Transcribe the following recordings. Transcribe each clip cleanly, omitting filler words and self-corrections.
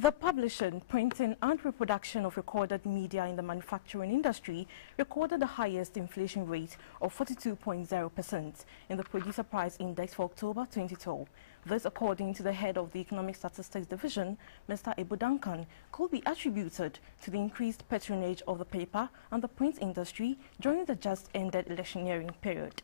The publishing, printing and reproduction of recorded media in the manufacturing industry recorded the highest inflation rate of 42.0% in the Producer Price Index for October 2012. This, according to the head of the Economic Statistics Division, Mr. Ebu Duncan, could be attributed to the increased patronage of the paper and the print industry during the just-ended electioneering period.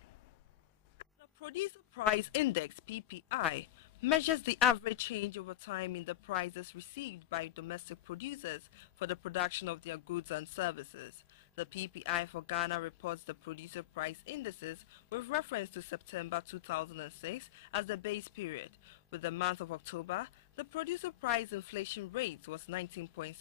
The Producer Price Index, PPI, measures the average change over time in the prices received by domestic producers for the production of their goods and services. The PPI for Ghana reports the producer price indices with reference to September 2006 as the base period. With the month of October, the producer price inflation rate was 19.6%.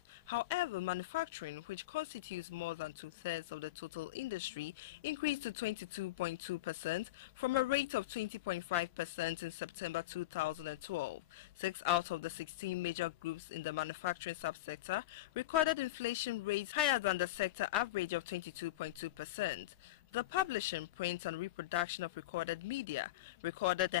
However, manufacturing, which constitutes more than two-thirds of the total industry, increased to 22.2% from a rate of 20.5% in September 2012. 6 out of the 16 major groups in the manufacturing subsector recorded inflation rates higher than the sector average of 22.2%. The publishing, print and reproduction of recorded media recorded the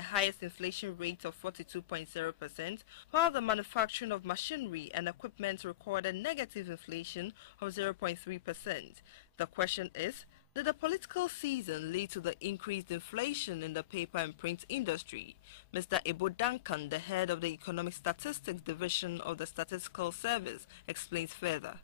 highest inflation rate of 42.0%, while the manufacturing of machinery and equipment recorded negative inflation of 0.3%. The question is, did the political season lead to the increased inflation in the paper and print industry? Mr. Ebu Duncan, the head of the Economic Statistics Division of the Statistical Service, explains further.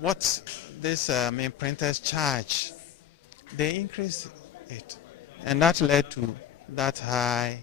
What this printers charge, they increased it, and that led to that high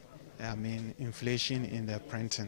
inflation in the printing.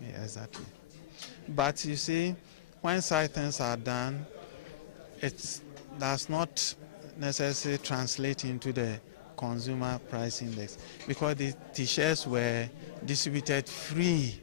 Yeah, exactly. But you see, when such things are done, it does not necessarily translate into the consumer price index, because the t-shirts were distributed free,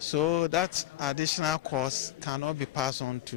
so that additional cost cannot be passed on to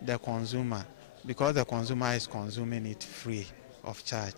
the consumer, because the consumer is consuming it free of charge.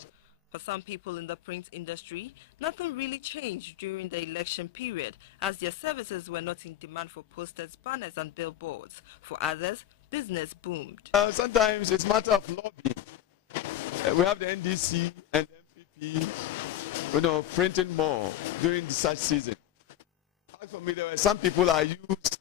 For some people in the print industry, nothing really changed during the election period, as their services were not in demand for posters, banners and billboards. For others, business boomed. Sometimes it's a matter of lobbying. We have the NDC and MPP, printing more during the such season. As for me, there were some people I used,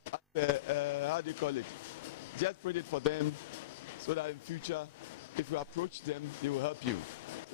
how do you call it? Just print it for them, so that in future, if you approach them, they will help you.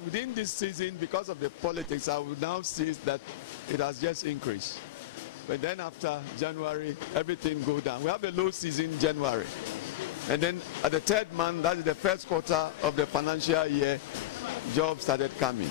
Within this season, because of the politics, I will now see that it has just increased. But then after January, everything go down. We have a low season in January. And then at the third month, that is the first quarter of the financial year, jobs started coming.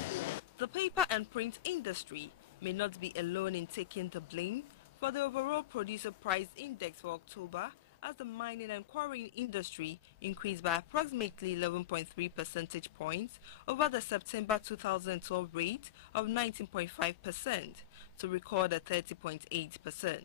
The paper and print industry may not be alone in taking the blame for the overall producer price index for October, as the mining and quarrying industry increased by approximately 11.3 percentage points over the September 2012 rate of 19.5% to record a 30.8%.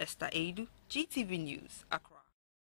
Esther Edu, GTV News, Accra.